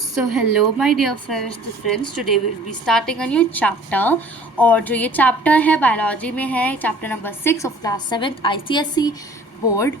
So hello my dear friends, today we will be starting a new chapter और जो ये chapter है biology में है chapter number 6 of class 7th ICSE board.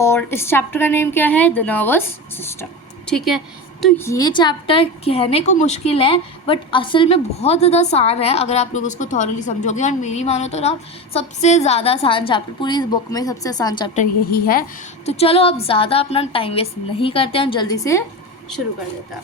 और इस चैप्टर का नेम क्या है? The nervous system. ठीक है, तो ये चैप्टर कहने को मुश्किल है बट असल में बहुत ज़्यादा आसान है अगर आप लोग उसको थॉरली समझोगे। और मेरी मानो तो ना सबसे ज़्यादा आसान चैप्टर पूरी इस बुक में सबसे आसान चैप्टर यही है। तो चलो अब ज़्यादा अपना टाइम वेस्ट नहीं करते हैं, जल्दी से शुरू कर देता है।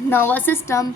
Nervous system.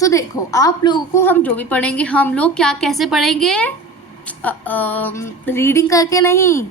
सो देखो, आप लोगों को हम जो भी पढ़ेंगे हम लोग क्या कैसे पढ़ेंगे? रीडिंग करके नहीं,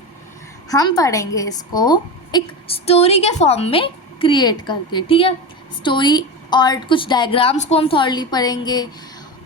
हम पढ़ेंगे इसको एक स्टोरी के फॉर्म में क्रिएट करके। ठीक है, स्टोरी और कुछ डायग्राम्स को हम थॉरली पढ़ेंगे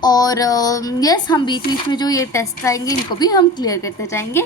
और यस हम बीच बीच में जो ये टेस्ट आएंगे इनको भी हम क्लियर करते जाएंगे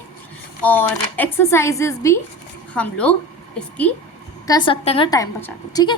और एक्सरसाइजेज भी हम लोग इसकी कर सकते हैं अगर टाइम बचा के। ठीक है,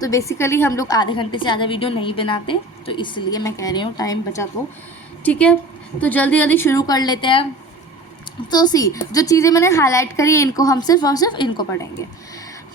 तो बेसिकली हम लोग आधे घंटे से ज़्यादा वीडियो नहीं बनाते तो इसलिए मैं कह रही हूँ टाइम बचा तो। ठीक है, तो जल्दी जल्दी शुरू कर लेते हैं। तो जो चीज़ें मैंने हाईलाइट करी इनको हम सिर्फ और सिर्फ इनको पढ़ेंगे।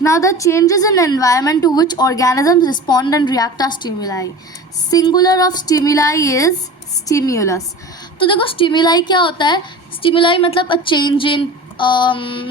Now the changes in environment to which organisms respond and react are stimuli. Singular of stimuli is stimulus. तो देखो स्टिमुलाई क्या होता है? स्टिमुलाई मतलब अ चेंज इन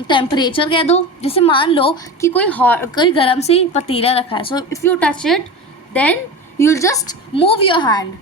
टेम्परेचर कह दो। जैसे मान लो कि कोई गर्म सी पतीला रखा है, so if you touch it then you will just move your hand,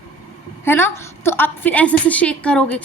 है ना? तो आप फिर ऐसे से शेक करोगे,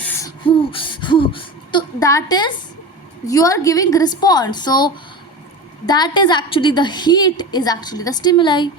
तो that is you are giving response. So that is actually the heat is actually the stimuli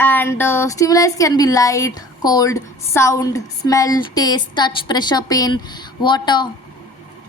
and stimuli can be light, cold, sound, smell, taste, touch, pressure, pain, water,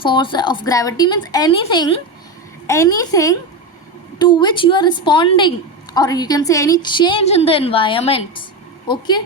force of gravity, means anything to which you are responding, or you can say any change in the environment. Okay,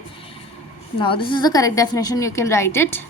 now this is the correct definition, you can write it.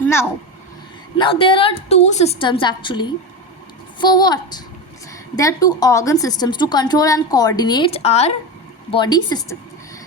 Now there are two systems actually. For what? There are two organ systems to control and coordinate our body system.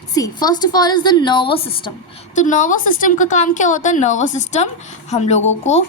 See, first of all is the nervous system. तो nervous system का काम क्या होता है? nervous system हम लोगों को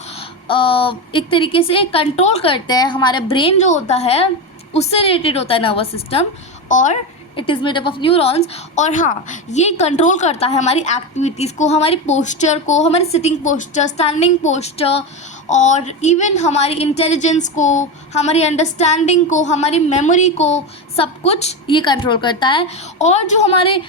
एक तरीके से कंट्रोल करते हैं। हमारे ब्रेन जो होता है उससे रिलेटेड होता है नर्वस सिस्टम और it is made up of neurons. और हाँ, ये कंट्रोल करता है हमारी एक्टिविटीज़ को, हमारी पोस्चर को, हमारी सिटिंग पोस्चर, स्टैंडिंग पोस्चर और इवन हमारी इंटेलिजेंस को, हमारी अंडरस्टैंडिंग को, हमारी मेमोरी को, सब कुछ ये कंट्रोल करता है। और जो हमारे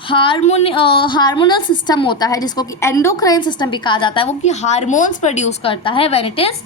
हार्मोनल सिस्टम होता है जिसको कि एंडोक्राइन सिस्टम भी कहा जाता है, वो कि हार्मोन्स प्रोड्यूस करता है when it is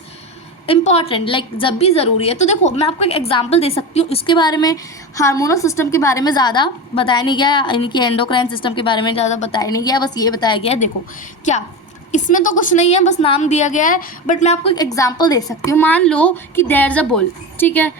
important, like जब भी ज़रूरी है। तो देखो मैं आपको एक एग्जांपल दे सकती हूँ। इसके बारे में हार्मोनल सिस्टम के बारे में ज़्यादा बताया नहीं गया, इनके एंडोक्राइन सिस्टम के बारे में ज़्यादा बताया नहीं गया, बस ये बताया गया है। देखो क्या इसमें तो कुछ नहीं है, बस नाम दिया गया है, बट मैं आपको एक एग्जांपल दे सकती हूँ। मान लो कि देयर इज़ अ बुल। ठीक है,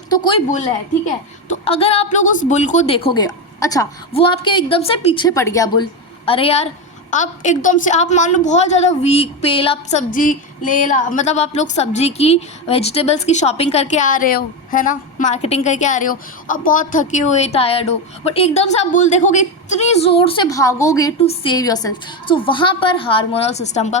तो कोई बुल है, ठीक है, तो अगर आप लोग उस बुल को देखोगे, अच्छा वो आपके एकदम से पीछे पड़ गया बुल, अरे यार आप एकदम से आप मान लो बहुत ज़्यादा वीक पेल, आप सब्जी मतलब आप लोग सब्जी की वेजिटेबल्स की शॉपिंग करके आ रहे हो, है ना, मार्केटिंग करके आ रहे हो, और बहुत थके हुए टायर्ड हो, बट एकदम से आप बुल देखोगे इतनी ज़ोर से भागोगे टू सेव योर सेल्फ। सो वहाँ पर हार्मोनल सिस्टम का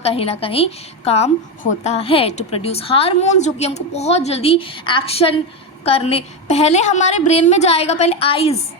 कहीं ना कहीं काम होता है टू प्रोड्यूस हार्मोन्स जो कि हमको बहुत जल्दी एक्शन करने, पहले हमारे ब्रेन में जाएगा, पहले आइज़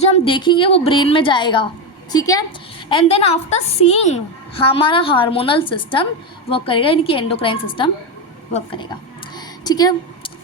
जब हम देखेंगे वो ब्रेन में जाएगा। ठीक है, एंड देन आफ्टर सीइंग हमारा हार्मोनल सिस्टम वर्क करेगा, इनकी एंडोक्राइन सिस्टम वर्क करेगा। ठीक है,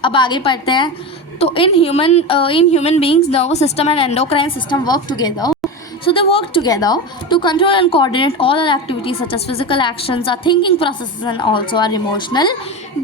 अब आगे पढ़ते हैं। तो in human beings nervous system and endocrine system work together. So they work together to control and coordinate all our activities such as physical actions, our thinking processes and also our emotional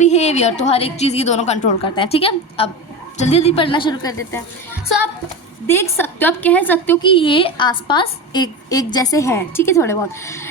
behavior. तो हर एक चीज़ ये दोनों control करते हैं। ठीक है, अब जल्दी जल्दी पढ़ना शुरू कर देते हैं। सो आप देख सकते हो, आप कह सकते हो कि ये आसपास एक जैसे हैं। ठीक है, थोड़े बहुत।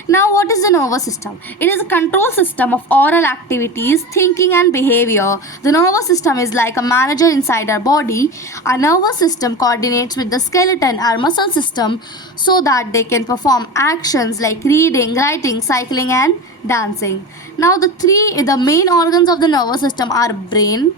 Now what is the nervous system? It is a control system of oral activities, thinking and behaviour. The nervous system is like a manager inside our body. Our nervous system coordinates with the skeleton, our muscle system, so that they can perform actions like reading, writing, cycling, and dancing. Now, the main organs of the nervous system are brain,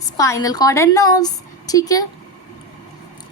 spinal cord, and nerves. ठीक है,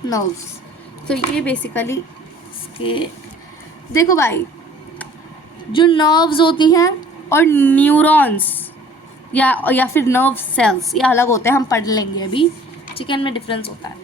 nerves. तो ये basically इसके देखो भाई, जो nerves होती हैं और न्यूरॉन्स या फिर नर्व सेल्स ये अलग होते हैं, हम पढ़ लेंगे अभी। ठीक है, इनमें डिफरेंस होता है।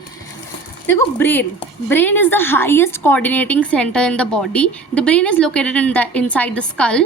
देखो brain is the highest coordinating centre in the body. The brain is located inside the school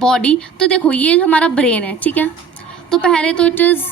body. तो देखो ये हमारा ब्रेन है, ठीक है. तो पहले तो it is,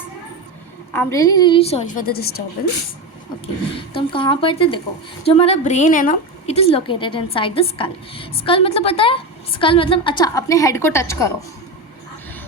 I am really really sorry for the disturbance. Okay, तो हम कहाँ पर थे? देखो जो हमारा ब्रेन है ना, it is located inside the skull. Skull मतलब पता है? स्कल मतलब, अच्छा अपने हेड को टच करो.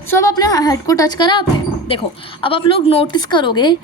सो अब अपने हेड को टच करा आपने. देखो अब आप लोग नोटिस करोगे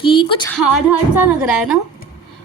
कि कुछ हार्ड हार्ड सा लग रहा है ना.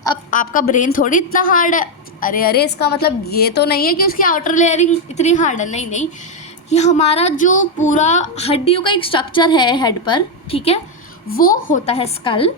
अब आपका ब्रेन थोड़ी इतना हार्ड है. अरे इसका मतलब ये तो नहीं है कि उसकी आउटर लेयरिंग इतनी हार्ड है. नहीं नहीं, ये हमारा जो पूरा हड्डियों का एक स्ट्रक्चर है हेड पर, ठीक है, वो होता है स्कल.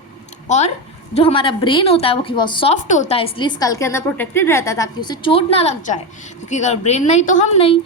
और जो हमारा ब्रेन होता है वो कि बहुत सॉफ्ट होता है, इसलिए स्कल के अंदर प्रोटेक्टेड रहता है ताकि उसे चोट ना लग जाए, क्योंकि अगर ब्रेन नहीं तो हम नहीं,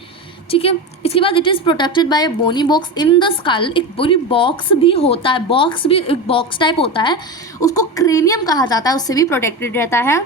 ठीक है. इसके बाद it is protected by bony box in the skull. एक बोनी बॉक्स भी होता है, बॉक्स भी एक बॉक्स टाइप होता है, उसको क्रेनियम कहा जाता है, उससे भी प्रोटेक्टेड रहता है.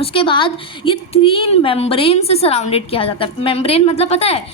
उसके बाद ये 3 मेम्ब्रेन से सराउंडेड किया जाता है. मेम्ब्रेन मतलब पता है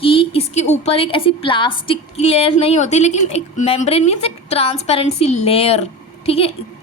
कि इसके ऊपर एक ऐसी प्लास्टिक की लेयर नहीं होती, लेकिन एक मेम्ब्रेन मीन्स एक ट्रांसपेरेंसी लेयर, ठीक है.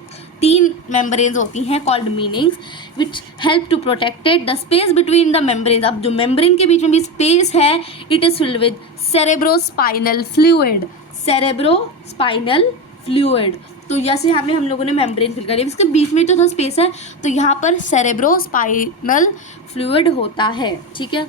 3 मेम्ब्रेन्स होती हैं called meninges which help to protected the space between the membranes. अब जो मेम्ब्रेन के बीच में भी स्पेस है, it is filled with cerebrospinal fluid. Cerebrospinal fluid. तो जैसे यहाँ पे हम लोगों ने मेम्ब्रेन फिल कर लिया, इसके बीच में तो थोड़ा स्पेस है, तो यहाँ पर सेरेब्रोस्पाइनल फ्लूइड होता है, ठीक है,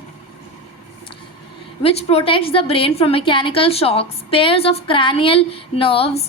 which protects the brain from mechanical shocks. Pairs of cranial nerves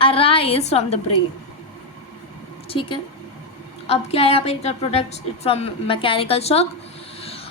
arise from the brain. ठीक है. अब क्या है यहाँ पे? it protects it from mechanical shock.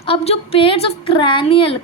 अब जो पेयर्स ऑफ cranial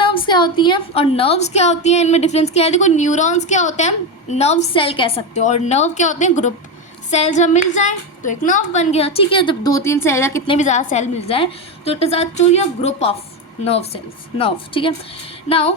नर्व्स क्या होती हैं और नर्व्स क्या होती हैं, इनमें डिफरेंस क्या है? देखो न्यूरॉन्स क्या होते हैं? नर्व सेल कह सकते हो, और नर्व क्या होते हैं? Group cell. जब मिल जाए तो एक नर्व बन गया, ठीक है. जब 2-3 सेल या कितने भी ज़्यादा सेल मिल जाए तो it is actually a group of nerve sales. Nerve, ठीक है. नाउ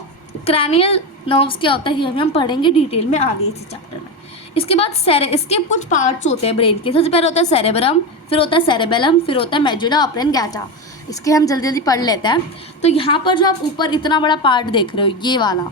क्रैनियल नर्व्स क्या होता है ये हम पढ़ेंगे डिटेल में आगे इसी चैप्टर में. इसके बाद इसके कुछ पार्ट्स होते हैं ब्रेन के. सबसे पहले होता है सेरेब्रम, फिर होता है सेरेबेलम, फिर होता है मेडुला ऑब्लेंगेटा. इसके हम जल्दी जल्दी पढ़ लेते हैं. तो यहाँ पर जो आप ऊपर इतना बड़ा पार्ट देख रहे हो, ये वाला,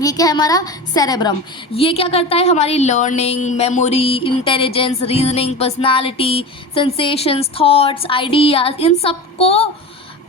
ये क्या है? हमारा सेरेब्रम. ये क्या करता है? हमारी learning, memory, intelligence, reasoning, personality, sensations, thoughts, ideas, इन सबको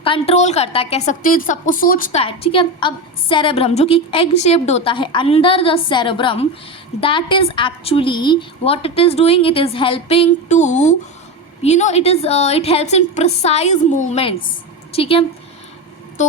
कंट्रोल करता है, कह सकते हो इन सबको सोचता है, ठीक है. अब सेरेब्रम जो कि एग शेप्ड होता है, under the cerebrum, that is actually what it is doing. It is helping to it helps in precise movements, ठीक है. तो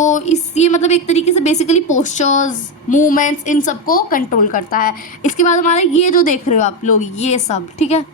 ये मतलब एक तरीके से बेसिकली पोस्चर्स, मूवमेंट्स, इन सबको कंट्रोल करता है. इसके बाद हमारे ये जो देख रहे हो आप लोग, ये सब, ठीक है,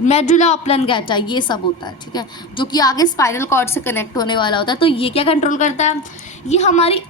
मेडुला ऑब्लेंगेटा, ये सब होता है, ठीक है, जो कि आगे स्पाइनल कॉर्ड से कनेक्ट होने वाला होता है. तो ये क्या कंट्रोल करता है? ये हमारी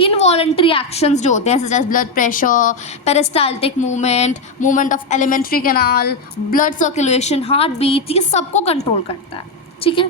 इनवॉलंटरी एक्शंस जो होते हैं, such as blood pressure, peristaltic movement of alimentary canal, blood circulation, heart beat, ये सबको कंट्रोल करता है, ठीक है.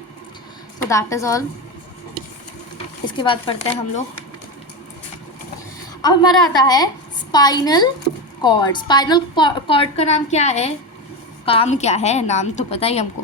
So that is all. इसके बाद पढ़ते हैं हम लोग. अब हमारा आता है स्पाइनल कॉर्ड. स्पाइनल कॉर्ड का नाम क्या है? काम क्या है? नाम तो पता ही हमको.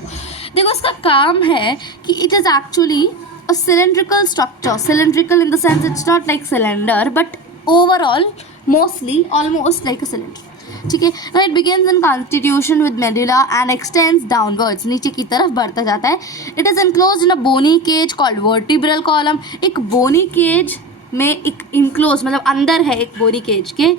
देखो इसका काम है कि it is actually a cylindrical structure. Cylindrical in the sense it's not like cylinder, but overall mostly almost like a cylinder, ठीक है. Now it begins in constitution with medulla and extends downwards. नीचे की तरफ बढ़ता जाता है. It is enclosed in a bony cage called vertebral column. एक bony cage में एक enclosed मतलब अंदर है एक bony cage के,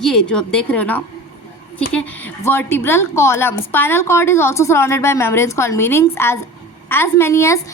ये जो आप देख रहे हो ना, ठीक है, vertebral column. Spinal cord is also surrounded by membranes called meninges. As many as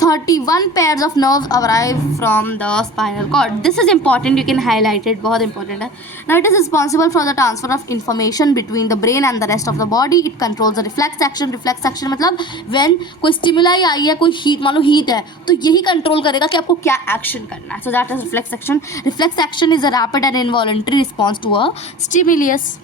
31 pairs of nerves arrive from the spinal cord. This is important, you can highlight it, बहुत important है. Now it is responsible for the transfer of information between the brain and the rest of the body. It controls the reflex action. Reflex action मतलब when कोई stimuli आई है, कोई heat, मान लो heat है, तो यही कंट्रोल करेगा कि आपको क्या एक्शन करना है. So that is reflex action. Reflex action is a rapid and involuntary response to a stimulus,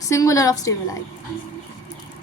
singular of stimuli,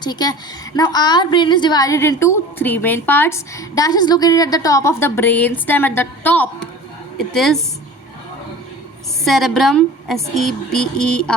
ठीक है. Now our brain is divided into 3 main parts. Dash is located at the top of the brain stem. At the top it is cerebrum, cerebrum.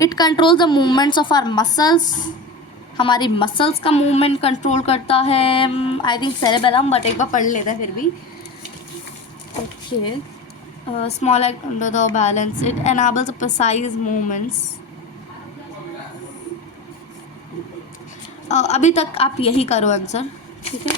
It controls the movements of our muscles. हमारी muscles का movement control करता है. I think cerebellum, but एक बार पढ़ लेते हैं फिर भी. Okay. Small under the balance, it enables precise movements. अभी तक आप यही करो आंसर, ठीक है।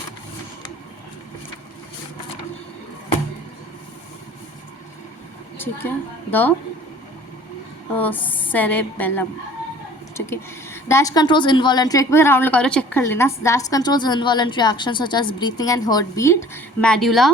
ठीक है, द सेरेबेलम, ठीक है। डैश कंट्रोल्स इनवॉलंटरी, एक बार राउंड लगा लो, चेक कर लेना। Dash controls involuntary action such as breathing and heart beat. Medulla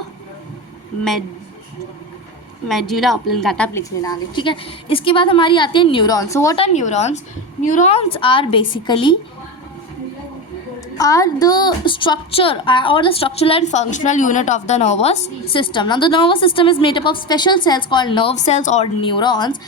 medulla oblongata आप लिख लेना आगे, ठीक है। इसके बाद हमारी आती है neurons. What are neurons? Neurons are basically are the structure or the structural and functional unit of the nervous system. Now the nervous system is made up of special cells called nerve cells or neurons.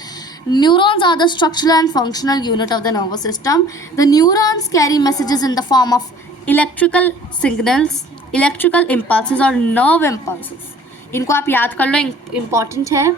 Neurons are the structural and functional unit of the nervous system. The neurons carry messages in the form of electrical signals, electrical impulses or nerve impulses. इनको आप याद कर लो, important है।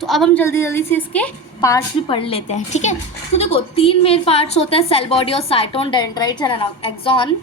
तो अब हम जल्दी जल्दी से इसके पार्ट्स भी पढ़ लेते हैं, ठीक है। तो देखो 3 मेन पार्ट्स होते हैं, सेल बॉडी और साइटोन, डेंड्राइट्स एंड एक्सॉन।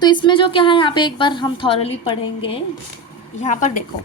तो इसमें जो क्या है यहाँ पे एक बार हम थॉरली पढ़ेंगे। यहाँ पर देखो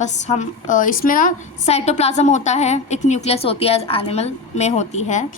बस हम इसमें ना साइटोप्लाज्म होता है, एक न्यूक्लियस होती है, एनिमल में होती है।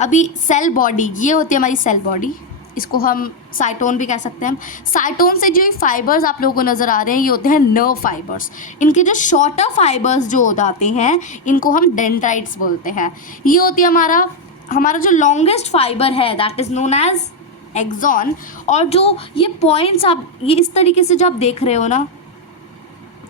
अभी सेल बॉडी, ये होती है हमारी सेल बॉडी, इसको हम साइटोन भी कह सकते हैं। साइटोन से जो फाइबर्स आप लोगों को नज़र आ रहे हैं ये होते हैं नर्व फाइबर्स। इनके जो शॉर्टर फाइबर्स जो हो जाते हैं इनको हम डेंड्राइट्स बोलते हैं। ये होती है हमारा जो लॉन्गेस्ट फाइबर है that is known as axon. और जो ये पॉइंट्स आप ये इस तरीके से जो आप देख रहे हो ना,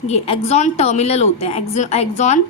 ये एक्सॉन टर्मिनल होते हैं, एक्सॉन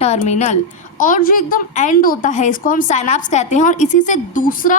टर्मिनल। और जो एकदम एंड होता है इसको हम साइनैप्स कहते हैं, और इसी से दूसरा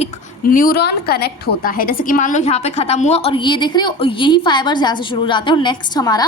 एक न्यूरॉन कनेक्ट होता है। जैसे कि मान लो यहाँ पे ख़त्म हुआ और ये देख रहे हो, यही फाइबर्स यहाँ से शुरू हो जाते हैं और नेक्स्ट हमारा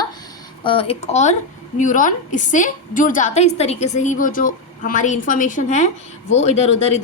एक और न्यूरॉन इससे जुड़ जाता है। इस तरीके से ही वो जो हमारी इन्फॉर्मेशन है वो इधर उधर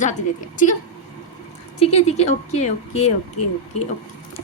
जाती रहती है, ठीक है, ठीक है, ठीक है। Okay okay okay okay okay,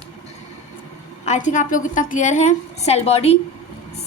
I think आप लोग इतना क्लियर है। सेल बॉडी,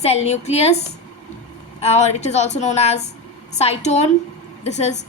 सेल न्यूक्लियस, और it is also known as cytone. This is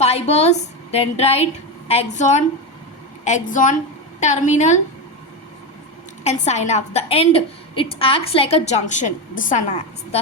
fibers, dendrite, axon, terminal, and synapse. The end, it acts like a junction. The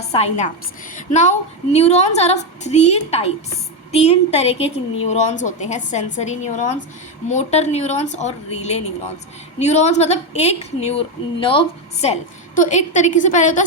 synapse. Now neurons are of 3 types. 3 तरह के neurons होते हैं, sensory neurons, motor neurons और relay neurons. Neurons मतलब एक nerve cell. तो एक तरीके से पहले होता है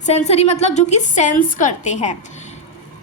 सेंसरी मतलब जो कि सेंस करते हैं।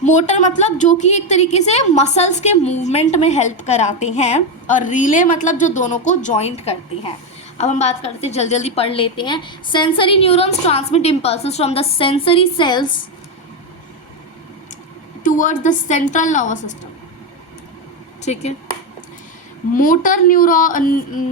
मोटर मतलब जो कि एक तरीके से मसल्स के मूवमेंट में हेल्प कराते हैं। और रिले मतलब जो दोनों को जॉइंट करते हैं। अब हम बात करते हैं, जल्दी जल्दी पढ़ लेते हैं। Sensory neurons transmit impulses from the sensory sales towards the central nervous system, ठीक है। Motor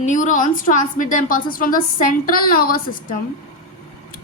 neurons transmit the impulses from the central nervous system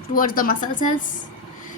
towards the muscle cells.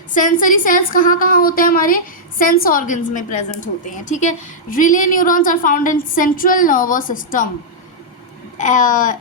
Sensory sales कहाँ कहाँ होते हैं? हमारे सेंस ऑर्गन्स में present होते हैं, ठीक है। Relay neurons are found in central nervous system,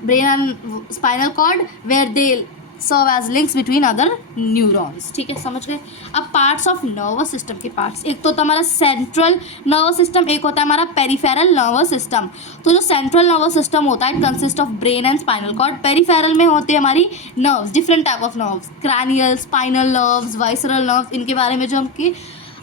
brain and spinal cord, where they serve as links between other neurons, ठीक है, समझ गए। अब पार्ट्स ऑफ नर्वस सिस्टम के पार्ट्स, एक तो होता है हमारा सेंट्रल नर्वस सिस्टम, एक होता है हमारा पेरिफेरल नर्वस सिस्टम। तो जो सेंट्रल नर्वस सिस्टम होता है it consist of brain and spinal cord. Peripheral में होती है हमारी nerves, different type of nerves, cranial, spinal nerves, visceral nerves. इनके बारे में जो हम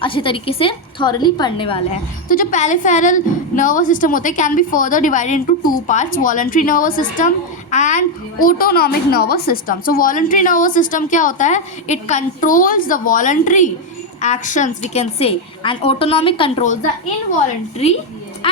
अच्छे तरीके से थॉरली पढ़ने वाले हैं। तो जो पेरिफेरल नर्वस सिस्टम होते हैं can be further divided into 2 parts, voluntary nervous system and autonomic nervous system. So voluntary nervous system क्या होता है? It controls the voluntary actions we can say, and autonomic controls the involuntary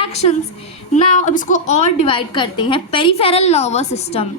actions. Now अब इसको और divide करते हैं। Peripheral nervous system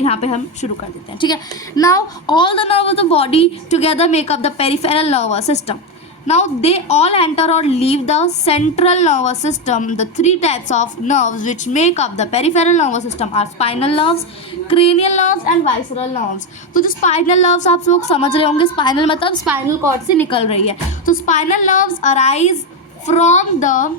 यहाँ पे हम शुरू कर देते हैं, ठीक है। Now all the nerve of the body together make up the peripheral nervous system. Now they all enter or leave the central nervous system. The 3 types of nerves which make up the peripheral nervous system are spinal nerves, cranial nerves and visceral nerves. तो जो spinal nerves आप लोग समझ रहे होंगे, spinal मतलब spinal cord से निकल रही है. तो spinal nerves arise from the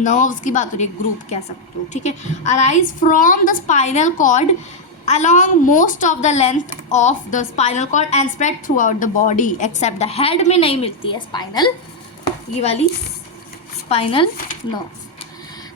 nerves की बात हो रही है, ग्रुप कह सकते हो, ठीक है. arise from the spinal cord along most of the length of the spinal cord and spread throughout the body except the head में नहीं मिलती है spinal, ये वाली spinal nerves.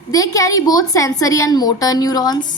They carry both sensory and motor neurons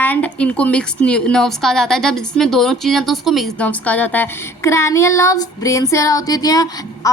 and इनको mixed nerves कहा जाता है. जब इसमें दोनों चीज़ें तो उसको mixed nerves कहा जाता है. Cranial nerves ब्रेन से होती हैं,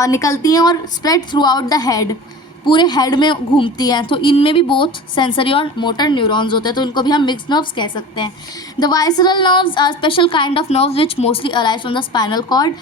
निकलती हैं और spread throughout the head. पूरे हेड में घूमती हैं, तो इनमें भी बोथ सेंसरी और मोटर न्यूरॉन्स होते हैं, तो इनको भी हम मिक्स्ड नर्व्स कह सकते हैं. The visceral nerves are special kind of nerves which mostly arise from the spinal cord.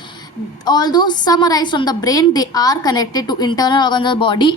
Although some arise from the brain, they are connected to internal organs of the body.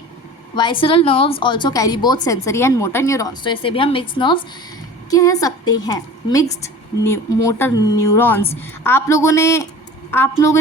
Visceral nerves also carry both sensory and motor neurons. तो ऐसे भी हम mixed nerves कह सकते हैं, mixed motor neurons. आप लोगों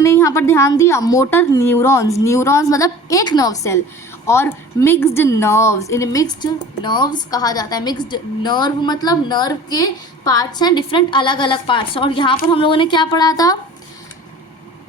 ने यहाँ पर ध्यान दिया, मोटर न्यूरॉन्स, न्यूरॉन्स मतलब एक नर्व सेल, और मिक्स्ड नर्व्स, इन्हें मिक्स्ड नर्व्स कहा जाता है. मिक्स्ड नर्व मतलब नर्व के पार्ट्स हैं, डिफरेंट अलग अलग पार्ट्स. और यहाँ पर हम लोगों ने क्या पढ़ा था,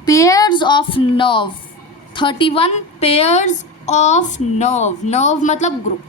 pairs of nerve, 31 pairs of nerve, nerve मतलब ग्रुप.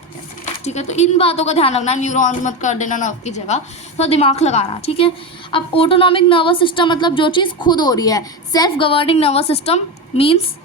ठीक है, तो इन बातों का ध्यान रखना, न्यूरॉन्स मत कर देना नर्व की जगह, तो दिमाग लगाना. ठीक है, अब ऑटोनॉमिक नर्वस सिस्टम मतलब जो चीज़ खुद हो रही है. Self governing nervous system means,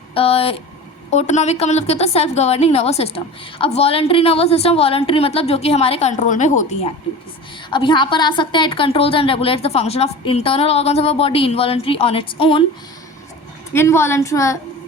autonomic का मतलब क्या होता है, सेल्फ गवर्निंग नर्वस सिस्टम. अब वॉलंटरी नर्वस सिस्टम, वॉलंटरी मतलब जो कि हमारे कंट्रोल में होती हैं एक्टिविटीज़. अब यहाँ पर आ सकते हैं, it controls and regulates the function of internal organs of a body. Involuntary on its own,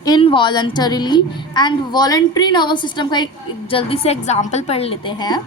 involuntarily and voluntary nervous system का एक जल्दी से एग्जाम्पल पढ़ लेते हैं.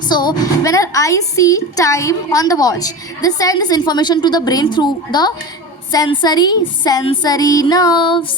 So whenever I see time on the watch, they send this information to the brain through the sensory nerves.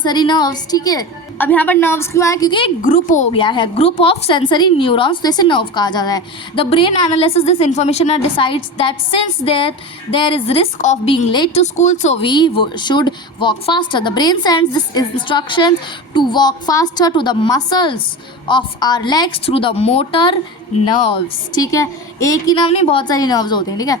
ठीक है, अब यहाँ पर नर्व्स क्यों आए, क्योंकि एक ग्रुप हो गया है, ग्रुप ऑफ सेंसरी न्यूरॉन्स, तो इसे नर्व कहा जाता है. The brain analysis this information and decides that since there is risk of being late to school, so we should walk faster. The brain sends this instruction to walk faster to the muscles of our legs through the motor nerves. ठीक है, एक ही nerve नहीं, बहुत सारी nerves होते हैं. ठीक है,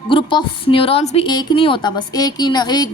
ग्रुप ऑफ न्यूरॉन्स भी एक नहीं होता, बस एक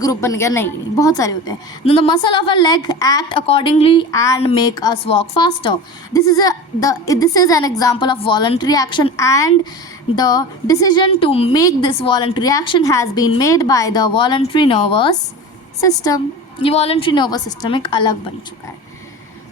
ग्रुप बन गया, नहीं बहुत सारे होते हैं. The muscle of a leg act accordingly and make us walk faster. This is an example of voluntary action and the decision to make this voluntary action has been made by the voluntary nervous system. ये voluntary nervous system एक अलग बन चुका है.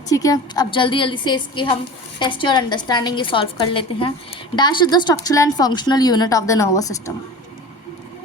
ठीक है, अब जल्दी से इसके हम टेस्ट और अंडरस्टैंडिंग ये सॉल्व कर लेते हैं. Dash is the structural and functional unit of the nervous system.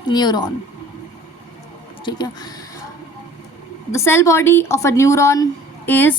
Neuron. ठीक है, the cell body of a neuron is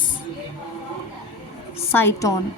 cyton,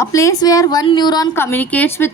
a place where one neuron communicates with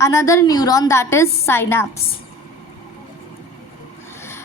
another neuron, that is synapse.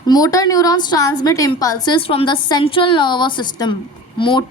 Motor neurons transmit impulses from the central nervous system, from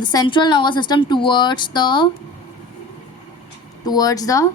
the central nervous system towards the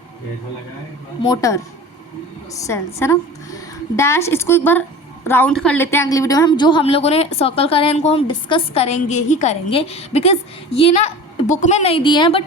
motor cells, है ना. Dash, इसको एक बार round कर लेते हैं. अगली video में हम जो हम लोगों ने सर्कल करे हैं इनको हम डिस्कस करेंगे, बिकॉज ये ना बुक में नहीं दिए हैं, बट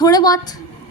थोड़े बहुत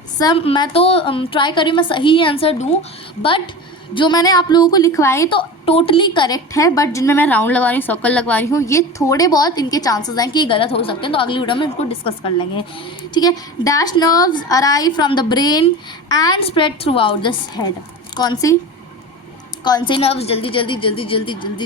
सब मैं तो ट्राई करी मैं सही आंसर दूँ, बट जो मैंने आप लोगों को लिखवाए तो टोटली करेक्ट है, बट जिनमें मैं राउंड लगा रही हूँ, सर्कल लगवा रही हूँ, ये थोड़े बहुत इनके चांसेस हैं कि ये गलत हो सकते हैं, तो अगली वीडियो में इनको डिस्कस कर लेंगे. ठीक है, dash nerves arrive from the brain and spread through out this head. कौन सी नर्व्स,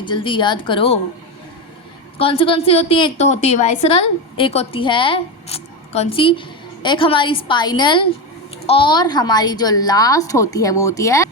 जल्दी याद करो. कौन सी होती है, एक तो होती है वाइसरल, एक होती है कौन सी, एक हमारी स्पाइनल, और हमारी जो लास्ट होती है वो होती है,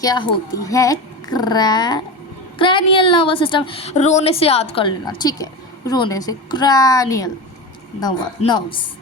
क्या होती है, क्रैनियल नर्वस सिस्टम. रोने से याद कर लेना. ठीक है, रोने से क्रैनियल नर्व्स.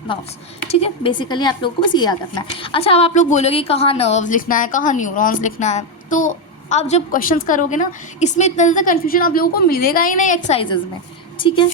ठीक है, बेसिकली आप लोगों को बस ये याद रखना है. अच्छा, अब आप लोग बोलोगे कहाँ नर्व्स लिखना है, कहाँ न्यूरॉन्स लिखना है, तो आप जब क्वेश्चंस करोगे ना, इसमें इतना ज़्यादा कन्फ्यूजन आप लोगों को मिलेगा ही नहीं एक्सरसाइजेज में. ठीक है,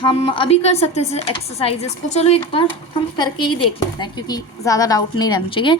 हम अभी कर सकते हैं एक्सरसाइजेस को. चलो एक बार हम करके ही देख लेते हैं, क्योंकि ज़्यादा डाउट नहीं रहना चाहिए.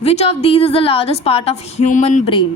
Which of these is the largest part of human brain?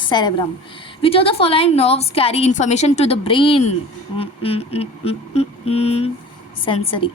Cerebrum. Which of the following nerves carry information to the brain? Sensory.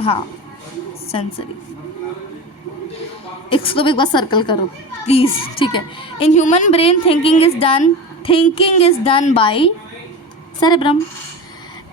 हाँ, sensory. इसको भी एक बार सर्कल करो प्लीज़. ठीक है, in human brain thinking is done by cerebrum.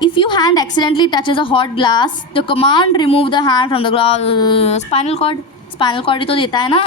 If your hand accidentally touches a hot glass, the command remove the hand from the glass. Spinal cord ही तो देता है ना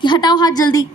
कि हटाओ हाथ जल्दी.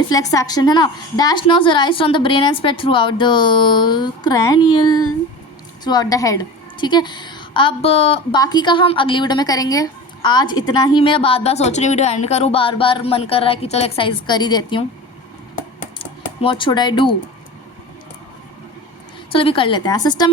Reflex action है ना. Dash nerves arise from the brain and spread throughout the head. ठीक है, अब बाकी का हम अगली वीडियो में करेंगे. आज इतना ही। मैं बार बार सोच रही हूँ वीडियो एंड करूँ, बार बार मन कर रहा है कि चलो एक्सरसाइज कर ही देती हूँ। What should I do? चलो भी कर लेते हैं। System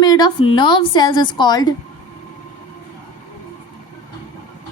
made of nerve cells is called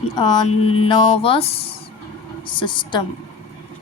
nervous system.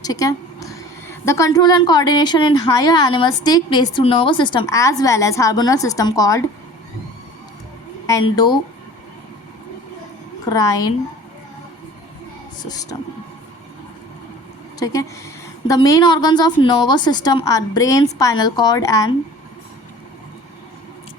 ठीक है। The control and coordination in higher animals take place through nervous system as well as hormonal system called endocrine system. ठीक है। The main organs of nervous system are brain, spinal cord and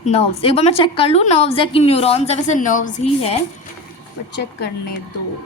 nerves. एक बार मैं check कर लूँ nerves है कि neurons है। वैसे नर्व्स ही है, बट चेक करने दो।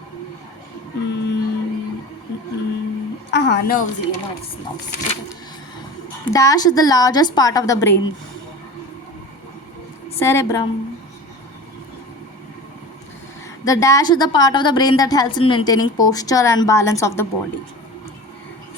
हाँ, नर्व्स ही है, नर्व्स। ठीक है। Dash is the largest part of the brain. cerebrum. The dash is the part of the brain that helps in maintaining posture and balance of the body.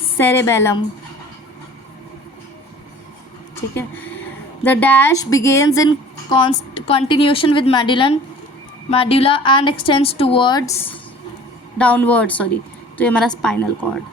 Cerebellum. ठीक है. The dash begins in continuation with medulla and extends downwards. तो ये हमारा spinal cord.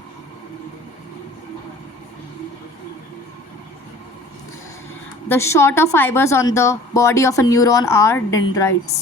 The shorter fibers on the body of a neuron are dendrites.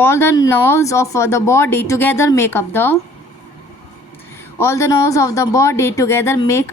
All the nerves of the body together make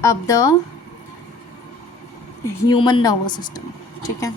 up the human nervous system. ठीक है.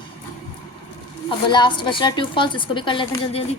अब last बचा true false, इसको भी कर लेते हैं जल्दी.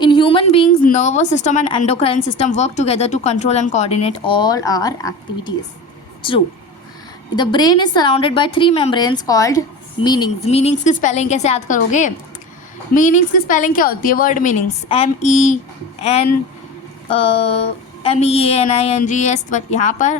In human beings, nervous system and endocrine system work together to control and coordinate all our activities. True. The brain is surrounded by 3 membranes called meanings. Meanings की स्पेलिंग कैसे याद करोगे? मीनिंग्स की स्पेलिंग क्या होती है? वर्ड मीनिंग्स MENINGS, बट यहाँ पर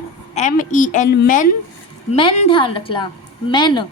MEN मैन ध्यान रखना. मैन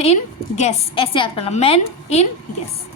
इन गेस, ऐसे याद करना. Man in guess.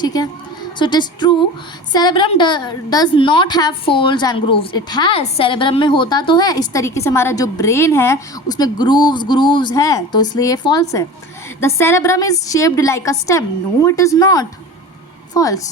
ठीक है. So it is true. Cerebrum does not have folds and grooves. It has. Cerebrum में होता तो है इस तरीके से. हमारा जो ब्रेन है उसमें ग्रूव्स है, तो इसलिए ये फॉल्स है. The cerebrum is shaped like a stem. No, it is not. False.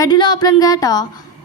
Medulla oblongata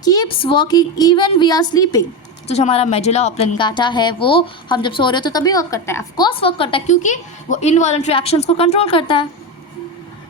keeps working even we are sleeping. तो जो हमारा medulla oblongata है वो हम जब सो रहे होते तभी वर्क करता है. Of course वर्क करता है क्योंकि वो involuntary actions को कंट्रोल करता है.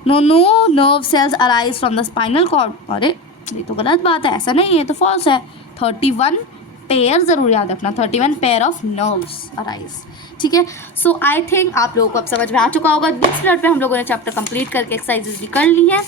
No nerve cells arise from the spinal cord. अरे ये तो गलत बात है, ऐसा नहीं है, तो false है. 31 पेयर ज़रूर याद रखना. 31 पेयर ऑफ नर्व्स अराइज. ठीक है. सो आई थिंक आप लोगों को अब समझ में आ चुका होगा. 20 मिनट में हम लोगों ने चैप्टर कंप्लीट करके एक्सरसाइजेज भी कर ली हैं.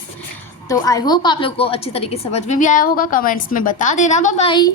तो आई होप आप लोगों को अच्छी तरीके से समझ में भी आया होगा. कमेंट्स में बता देना. Bye bye.